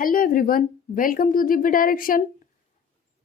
Hello everyone, welcome to Divya direction.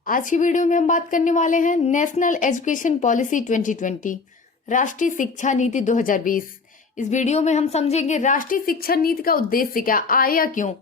आज की video में हम बात करने वाले हैं नेशनल एजुकेशन पॉलिसी 2020, राष्ट्रीय शिक्षा नीति 2020। इस वीडियो में हम समझेंगे राष्ट्रीय शिक्षा नीति का उद्देश्य क्या, आया क्यों,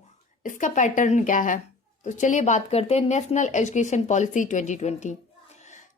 इसका पैटर्न क्या है। तो चलिए बात करते हैं नेशनल एजुकेशन पॉलिसी 2020।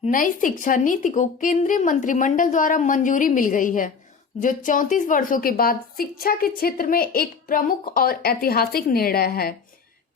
नई शिक्षा नीति को केंद्रीय मंत्रिमंडल द्वारा मंजूरी मिल गई है, जो 34 वर्षों के बाद शिक्षा के क्षेत्र में एक प्रमुख और ऐतिहासिक निर्णय है।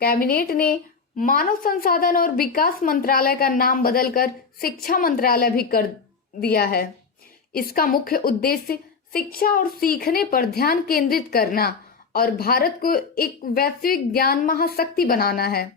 कैबिनेट ने मानव संसाधन और विकास मंत्रालय का नाम बदलकर शिक्षा मंत्रालय भी कर दिया है। इसका मुख्य उद्देश्य शिक्षा और सीखने पर ध्यान केंद्रित करना और भारत को एक वैश्विक ज्ञान महाशक्ति बनाना है।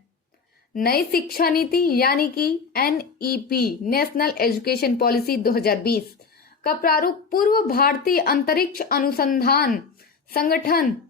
नई शिक्षा नीति यानी कि NEP नेशनल एजुकेशन पॉलिसी 2020 का प्रारूप पूर्व भारतीय अंतरिक्ष अनुसंधान संगठन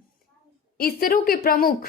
इसरो के प्रमुख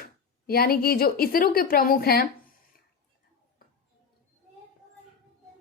यानी कि जो इसरो के प्रमुख हैं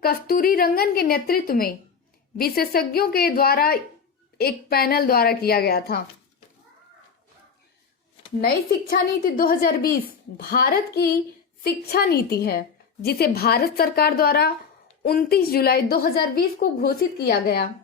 कस्तूरी रंगन के नेतृत्व में विशेषज्ञों के द्वारा एक पैनल द्वारा किया गया था। नई शिक्षा नीति 2020 भारत की शिक्षा नीति है, जिसे भारत सरकार द्वारा 29 जुलाई 2020 को घोषित किया गया।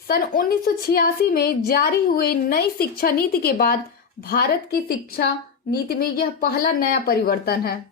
सन 1986 में जारी हुए नई शिक्षा नीति के बाद भारत की शिक्षा नीति में यह पहला नया परिवर्तन है।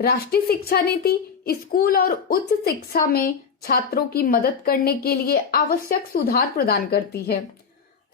राष्ट्रीय शिक्षा नीति स्कूल और उच्च शिक्षा में छात्रों की मदद करने के लिए आवश्यक सुधार प्रदान करती है।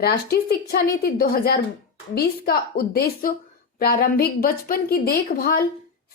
राष्ट्रीय शिक्षा नीति 2020 का उद्देश्य प्रारंभिक बचपन की देखभाल,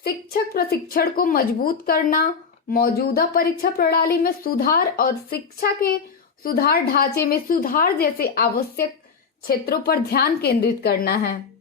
शिक्षक प्रशिक्षण को मजबूत करना, मौजूदा परीक्षा प्रणाली में सुधार और शिक्षा के सुधार ढांचे में सुधार जैसे आवश्यक क्षेत्रों पर ध्यान केंद्रित करना है।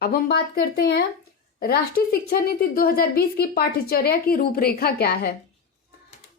अब हम बात करते हैं राष्ट्रीय शिक्षा नीति 2020 की पाठ्यचर्या की रूपरेखा क्या है।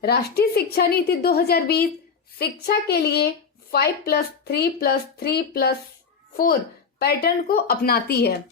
राष्ट्रीय शिक्षा नीति 2020 शिक्षा के लिए 5+3+3+4 पैटर्न को अपनाती है।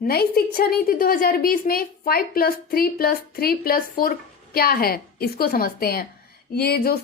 नई शिक्षा नीति 2020 में 5+3+3+4 क्या है, इसको समझते हैं। ये जो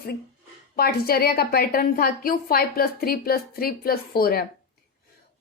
पाठ्यचर्या का पैटर्न था, क्यों 5+3+3+4 है।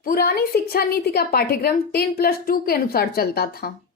पुरानी शिक्षा नीति का पाठ्यक्रम 10+2 के अनुसार चलता था,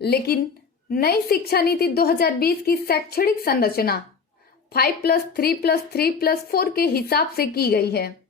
लेकिन नई शिक्षा नीति 2020 की शैक्षणिक संरचना 5+3+3+4 के हिसाब से की गई है।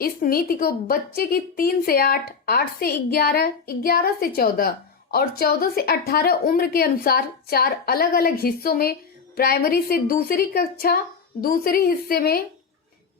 इस नीति को बच्चे की 3 से 8, 8 से 11, 11 से 14 और 14 से 18 उम्र के अनुसार 4 अलग अलग हिस्सों में प्राइमरी से दूसरी कक्षा, दूसरे हिस्से में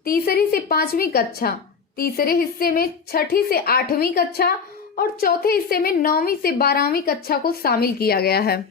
तीसरी से 5वीं कक्षा, तीसरे हिस्से में 6ठी से 8वीं कक्षा और चौथे हिस्से में 9वीं से 12वीं कक्षा को शामिल किया गया है।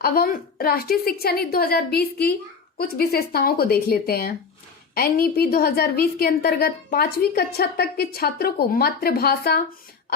अब हम राष्ट्रीय शिक्षा नीति 2020 की कुछ विशेषताओं को देख लेते हैं। NEP 2020 के अंतर्गत 5वीं कक्षा तक के छात्रों को मातृभाषा,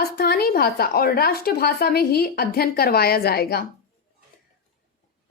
स्थानीय भाषा और राष्ट्रभाषा में ही अध्ययन करवाया जाएगा।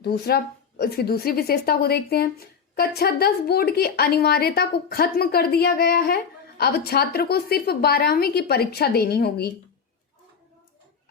इसकी दूसरी विशेषता को देखते हैं। कक्षा 10 बोर्ड की अनिवार्यता को खत्म कर दिया गया है। अब छात्र को सिर्फ 12वीं की परीक्षा देनी होगी।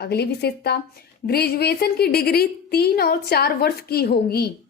अगली विशेषता, ग्रेजुएशन की डिग्री 3 और 4 वर्ष की होगी।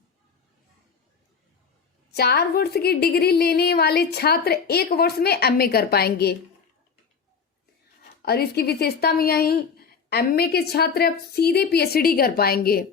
4 वर्ष की डिग्री लेने वाले छात्र 1 वर्ष में MA कर पाएंगे। और इसकी विशेषता में यही MA के छात्र अब सीधे PhD कर पाएंगे।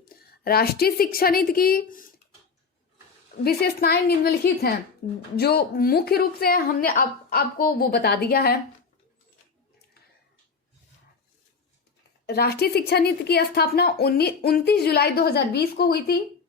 राष्ट्रीय शिक्षा नीति की विशेषताएं निम्नलिखित हैं, जो मुख्य रूप से हमने आपको वो बता दिया है। राष्ट्रीय शिक्षा नीति की स्थापना 29 जुलाई 2020 को हुई थी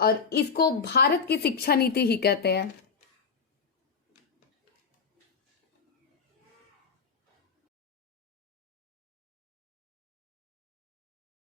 और इसको भारत की शिक्षा नीति ही कहते हैं।